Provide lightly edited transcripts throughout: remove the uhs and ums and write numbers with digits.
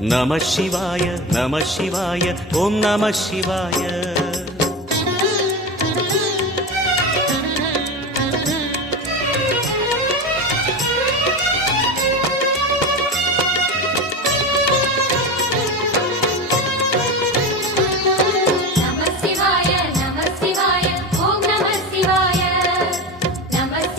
நம சிவாய நம சிவாய ஓம் நம சிவாய.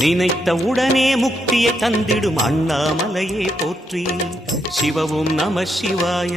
நினைத்த உடனே முக்தியை தந்திடும் அண்ணாமலையே போற்றி. சிவவும் நம சிவாய.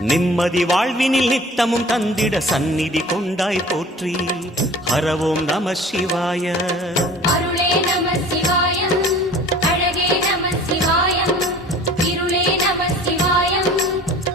நிம்மதி வாழ்வினில் நித்தமும் தந்திட சந்நிதி கொண்டாய் போற்றி. ஹரவோம் நம சிவாய. அருளே நம சிவாயம், அழகே நம சிவாயம், இருளே நம சிவாயம்,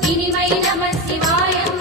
இனிமை நம சிவாயம்.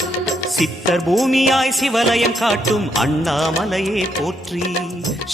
சித்தர் பூமியாய் சிவலயம் காட்டும் அண்ணாமலையே போற்றி.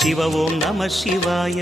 சிவவோம் நம சிவாய.